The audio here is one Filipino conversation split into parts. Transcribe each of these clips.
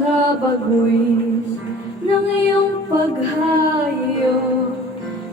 sa bagwis ng iyong paghayo,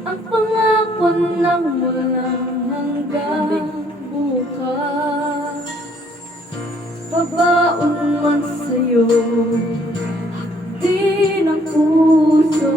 ang pangako ng walang hanggang bukas. Babaon man sa'yo, di ng puso,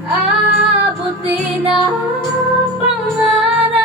abutin ang pangarap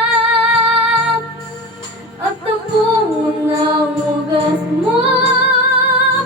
at ang bunga ng ugas mo,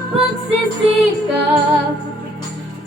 pagsisikap,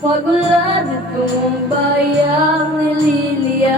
pag-ulan itong bayang nililiyak,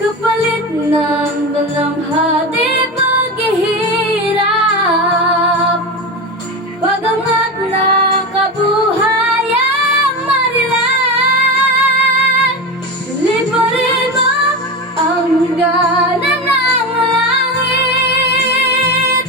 kapalit ng dalamhati, paghihirap, pagangat ng kabuhayang marilan, liparin mo ang gana ng langit,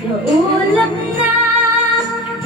sa ulap na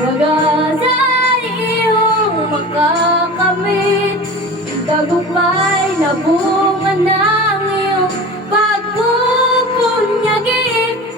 pag-asa iyong makakamit, tagumpay na bunga ng iyong pagpupunyagi,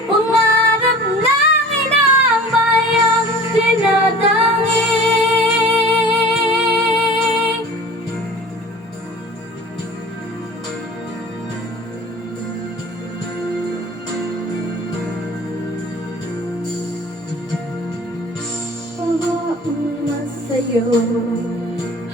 pangarap ng inang bayang tinatangi. Pabaon na sa'yo,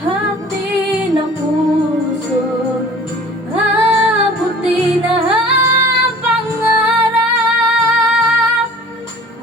hati ng puso, abutin na ang pangarap,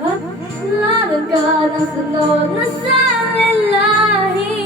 at laran ka ng sunod na salilahi,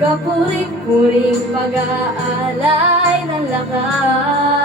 kapuri-puring pag-aalay ng lakas,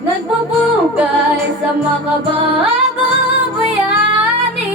nagbubukay sa makabagong bayani,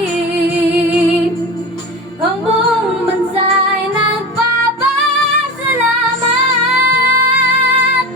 ang buong bansa'y nagpapasalamat,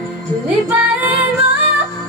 liparin mo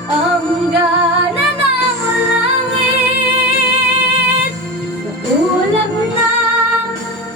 ang gana ng langit, sa ulap ng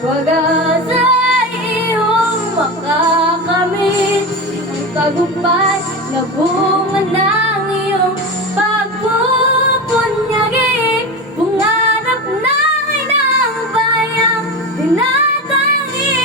pag-asa iyong makakamit, ang tagumpay na bunga ng iyong pagpupunyagi, pangarap ng inang bayang tinatangi.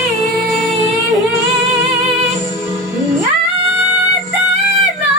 Ingatan mo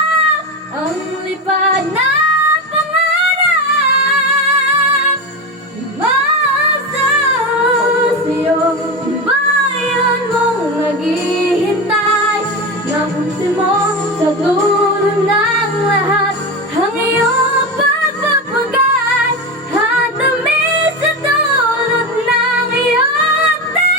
ang lipad na pangarap, umasa sa'yo ang bayan mong naghihintay ng ultimo